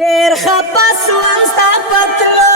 ډېر خپه سوم ستا په تلو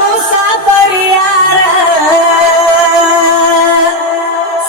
مسافر یاره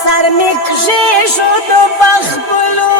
سر مې کښېښود په خپلو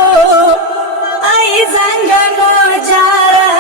ای زنګنو جاره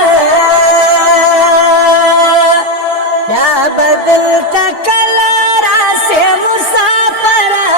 بیا به دلته کله راسې مسافره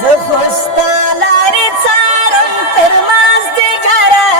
زه خو ستا لارې څارم تر مازدیګره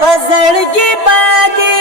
په زړګي باندې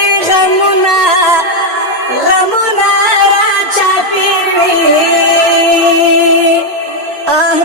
غمونه راچاپېر وي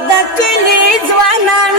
د کلي ځوانان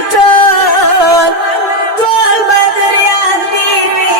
ټول به در یاد ډېر وي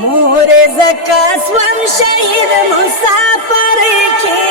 مورې ځکه سوم شهید مسافر کې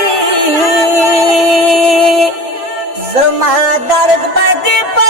زما درد به دې په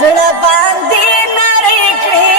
زړه باندې نری کړي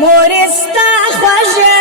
مورې ستا خوږې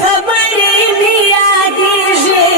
خبرې مې یادېږي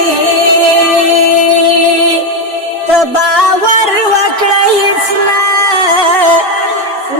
ته باور وکړه هېڅ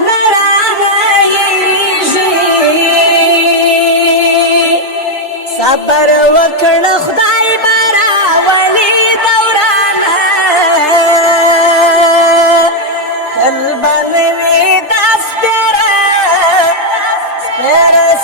نه رانه هېرېږي صبر وکړه خدای به راولي دورانه تل به نه وي دا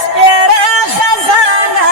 سپېره خزانه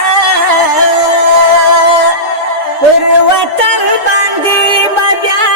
پر وطن باندې به بیا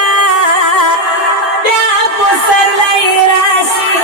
پسرلی راشي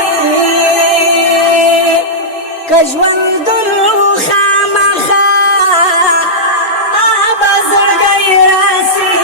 که ژوندون و خامخا به زړګی راشي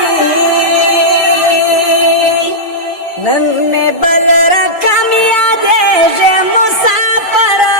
نن مې بل رقم یادېږي مسافره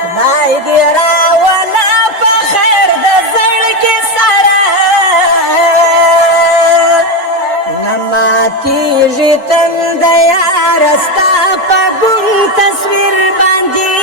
خدای دې راوله په خیر د زړګي سره نه ماتېږي تنده یاره ستا په ګون تصویر باندې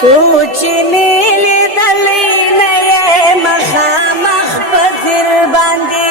سوچ مې لیدلی نه یې مخامخ په ځیر باندې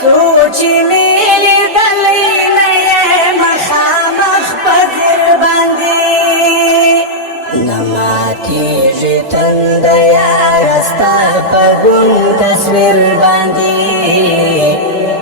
سوچ مې لیدلی نه یې مخامخ په ځیر باندې نه ماتېږي تنده یاره ستا په ګون تصویر باندې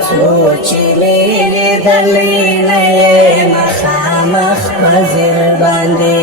سوچ مې لیدلی نه یې مخامخ په ځیر باندې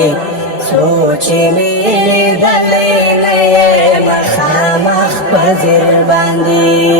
سوچ مې لیدلی نه یې مخامخ په ځیر باندې